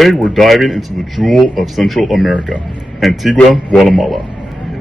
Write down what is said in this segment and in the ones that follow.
Today we're diving into the jewel of Central America, Antigua Guatemala,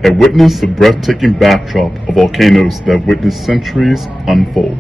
and witness the breathtaking backdrop of volcanoes that witness centuries unfold.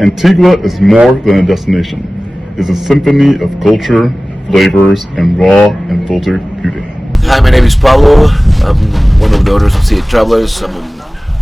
Antigua is more than a destination. It's a symphony of culture, flavors, and raw and filtered beauty. Hi, my name is Pablo. I'm one of the owners of CA Travelers. I'm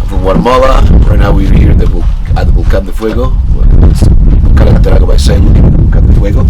from Guatemala. Right now we're here at the volcán de Fuego. It's Volcán by saying Volcán de Fuego.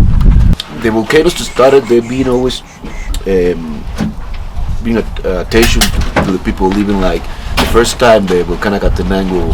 The volcanoes just started, they've been always being attention to the people living. Like the first time the volcán Acatenango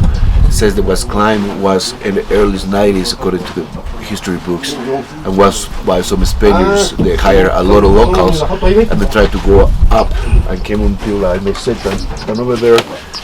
says that was climbed was in the early 90s according to the history books, and was by some Spaniards. They hired a lot of locals and they tried to go up and came until Los Zetas, and over there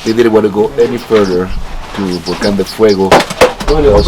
they didn't want to go any further to Volcán de Fuego because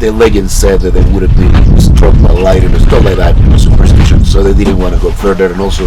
the legend said that they wouldn't be struck by lightning or stuff like that, superstition, so they didn't want to go further. And also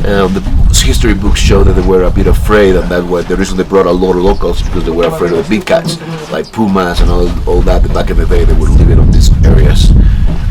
the history books show that they were a bit afraid, and that was the reason they brought a lot of locals, because they were afraid of the big cats like pumas and all that. Back in the day they were living on these areas.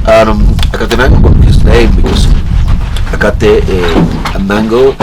Acatenango got his name because Acate and Nango,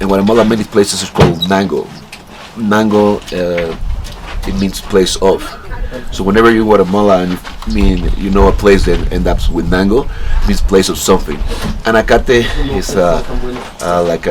in Guatemala many places are called Nango. Nango it means place of. So whenever you're in Guatemala and you know a place that ends up with Nango, it means place of something. And Acate is like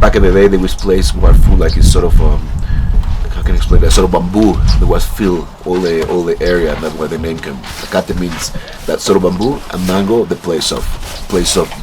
back in the day there was place where food like is sort of how can I explain that, sort of bamboo that was filled all the area, and that's why the name came. Acate means that sort of bamboo, and Nango the place of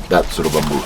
that sort of bamboo.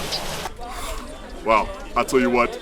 Wow, I'll tell you what,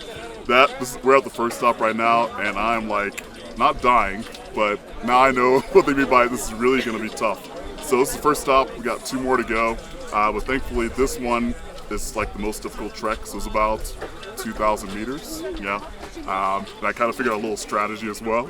we're at the first stop right now, and I'm like not dying, but now I know what they mean by this is really going to be tough. So this is the first stop. We got 2 more to go, but thankfully this one is like the most difficult trek. So it's about 2,000 meters. Yeah, and I kind of figured out a little strategy as well.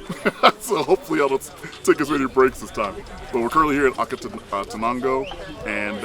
So hopefully I'll not take as many breaks this time. But we're currently here at Acatenango, and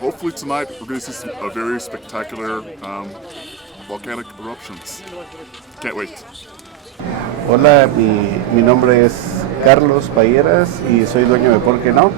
hopefully tonight we're going to see a very spectacular volcanic eruptions. Can't wait. Hola, mi nombre es Carlos Payeras y soy dueño de Por qué no,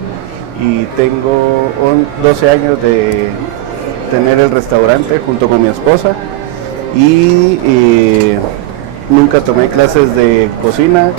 y tengo 12 años de tener el restaurante junto con mi esposa, y nunca tomé clases de cocina.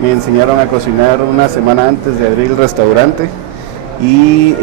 Me enseñaron a cocinar una semana antes de abrir el restaurante, y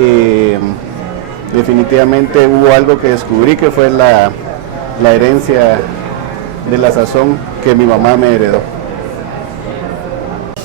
definitivamente hubo algo que descubrí, que fue la herencia de la sazón que mi mamá me heredó.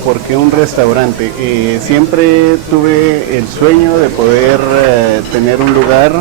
¿Por qué un restaurante? Siempre tuve el sueño de poder tener un lugar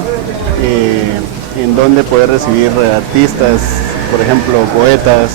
en donde poder recibir artistas, por ejemplo poetas,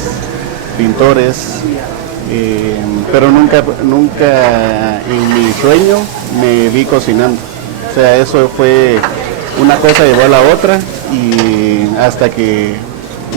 pintores, pero nunca en mi sueño me vi cocinando. O sea, eso fue una cosa llevó a la otra, y hasta que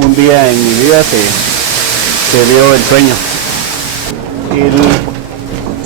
un día en mi vida se dio el sueño.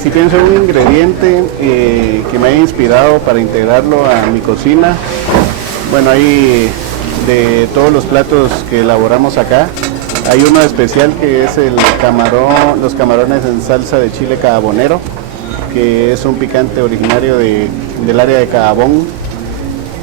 Si pienso en un ingrediente que me haya inspirado para integrarlo a mi cocina, bueno, hay de todos los platos que elaboramos acá, hay uno especial que es los camarones en salsa de chile carbonero, que es un picante originario del área de Cagabón,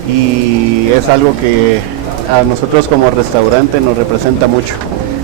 y es algo que a nosotros como restaurante nos representa mucho,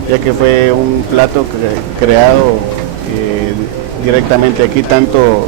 ya que fue un plato creado directamente aquí, tanto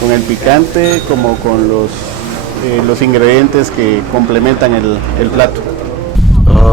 con el picante como con los ingredientes que complementan el plato.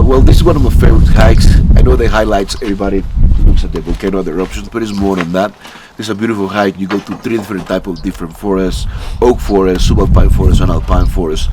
Well, this is one of my favorite hikes. I know the highlights, everybody looks at the volcano, the eruptions, but it's more than that. It's a beautiful hike. You go to 3 different types of different forests: oak forest, subalpine forest, and alpine forest.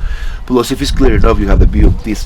Plus, if it's clear enough, you have the view of this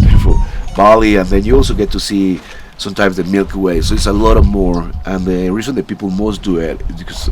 beautiful valley, and then you also get to see sometimes the Milky Way. So it's a lot of more, and the reason that people most do it is because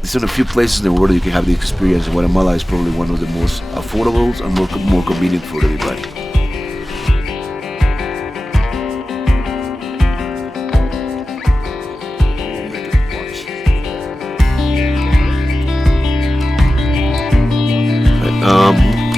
there's in a few places in the world you can have the experience. And Guatemala is probably one of the most affordable and more convenient for everybody.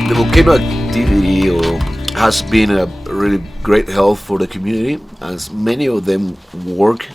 The volcano activity has been a really great help for the community, as many of them work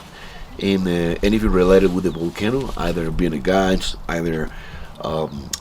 in anything related with the volcano, either being a guide, either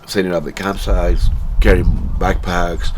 setting up the campsites, carrying backpacks,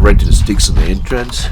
renting sticks in the entrance.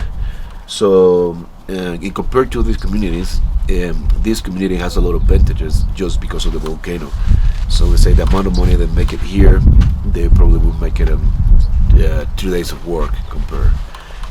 So, in compared to these communities, this community has a lot of advantages just because of the volcano. So let's say the amount of money they make it here, they probably would make it 2 days of work compared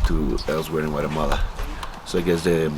to elsewhere in Guatemala. So I guess the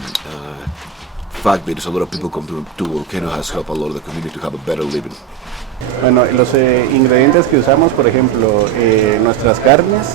fact that there's a lot of people come to volcano has helped a lot of the community to have a better living. Bueno, los ingredientes que usamos, por ejemplo, nuestras carnes,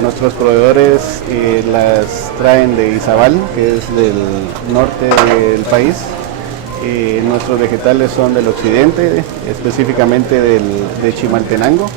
nuestros proveedores las traen de Izabal, que es del norte del país. Nuestros vegetales son del occidente, específicamente de Chimaltenango.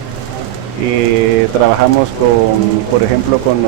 Trabajamos por ejemplo, con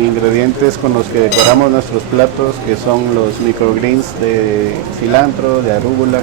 ingredientes con los que decoramos nuestros platos, que son los microgreens de cilantro, de arúgula.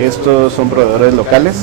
Estos son proveedores locales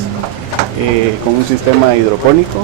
con un sistema hidropónico,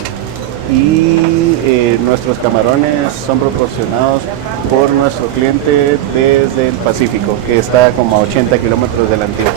y nuestros camarones son proporcionados por nuestro cliente desde el Pacífico, que está como a 80 kilómetros del Antigua.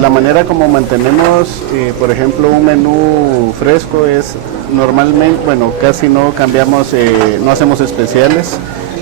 La manera como mantenemos, por ejemplo, un menú fresco es normalmente, bueno, casi no cambiamos, no hacemos especiales,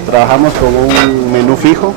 trabajamos con un menú fijo,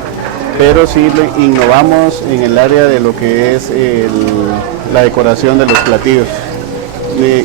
pero sí innovamos en el área de lo que es la decoración de los platillos.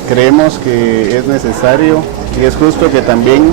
Creemos que es necesario y es justo que también,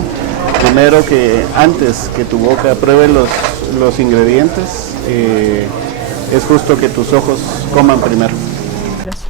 primero, que antes que tu boca pruebe los ingredientes, es justo que tus ojos coman primero.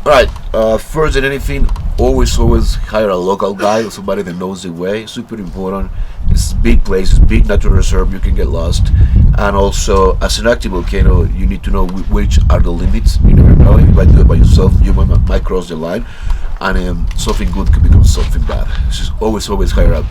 Right, first than anything, always hire a local guide, somebody that knows the way. Super important. It's big places, big natural reserve, you can get lost. And also, as an active volcano, you need to know which are the limits. You never know, if you do it by yourself, you might cross the line, and something good could become something bad. Just always hire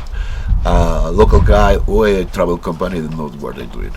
a local guide or a travel company that knows what they're doing.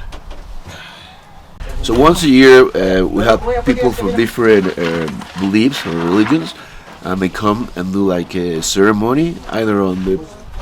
So once a year, we have people from different beliefs or religions, and they come and do like a ceremony, either on the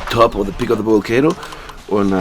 top of the peak of the volcano, or on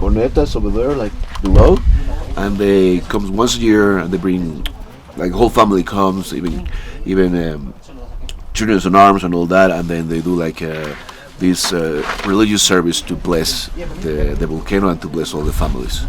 hornetas over there, like below. And they come once a year, and they bring, like, whole family comes, even children in arms and all that, and then they do like this religious service to bless the volcano and to bless all the families.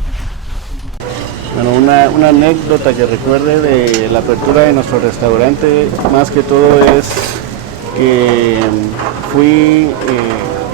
Bueno, una anécdota que recuerde de la apertura de nuestro restaurante, más que todo, es que fui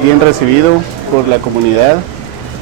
bien recibido por la comunidad,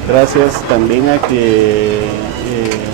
gracias también a que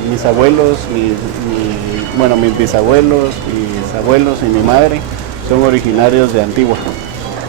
mis abuelos, mis bisabuelos, mis abuelos y mi madre son originarios de Antigua.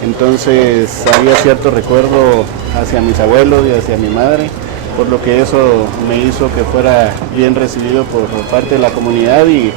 Entonces había cierto recuerdo hacia mis abuelos y hacia mi madre, por lo que eso me hizo que fuera bien recibido por parte de la comunidad, y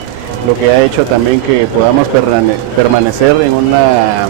lo que ha hecho también que podamos permanecer en una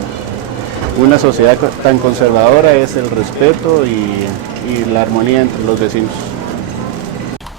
sociedad tan conservadora es el respeto y la armonía entre los vecinos.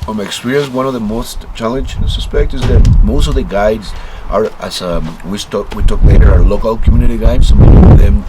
From experience, one of the most challenging aspects is that most of the guides are, as we talk later, are local community guides. So many of them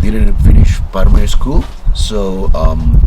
didn't finish primary school. So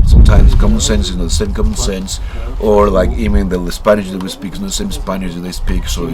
sometimes common sense is not the same common sense, or like even the Spanish that we speak is not the same Spanish that they speak. So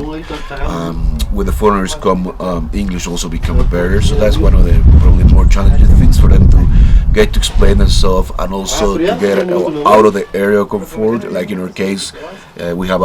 when the foreigners come, English also become a barrier. So that's one of the probably more challenging things for them to get to explain themselves, and also to get out of the area of comfort. Like in our case, we have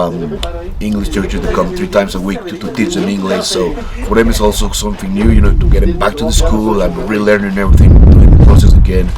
English teachers that come 3 times a week to teach them English. So for them it's also something new, to get them back to the school and relearning everything, doing the process again.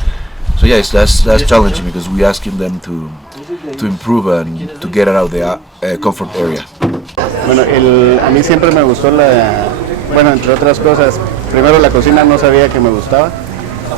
So yes, that's challenging, because we're asking them to improve and to get out of the comfort area. Bueno, a mí siempre me gustó entre otras cosas, primero la cocina no sabía que me gustaba,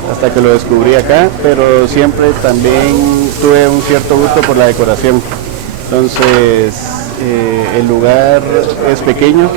hasta que lo descubrí acá, pero siempre también tuve un cierto gusto por la decoración. Entonces, el lugar es pequeño,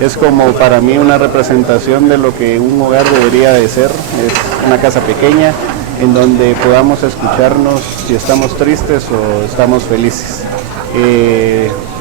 es como para mí una representación de lo que un hogar debería de ser. Es una casa pequeña en donde podamos escucharnos si estamos tristes o estamos felices.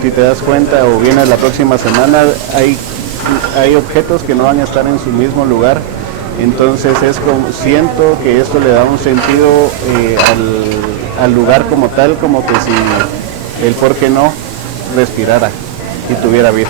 Si te das cuenta o vienes la próxima semana, hay objetos que no van a estar en su mismo lugar. Entonces siento que esto le da un sentido al lugar como tal, como que si el por qué no respirara y tuviera vida.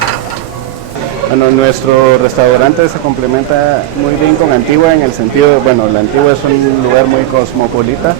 Bueno, nuestro restaurante se complementa muy bien con Antigua en el sentido, bueno, la Antigua es un lugar muy cosmopolita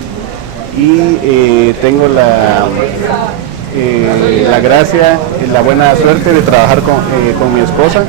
y tengo la gracia, la buena suerte de trabajar con mi esposa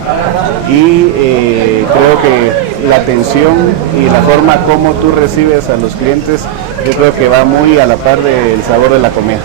y creo que la atención y la forma como tú recibes a los clientes, yo creo que va muy a la par del sabor de la comida.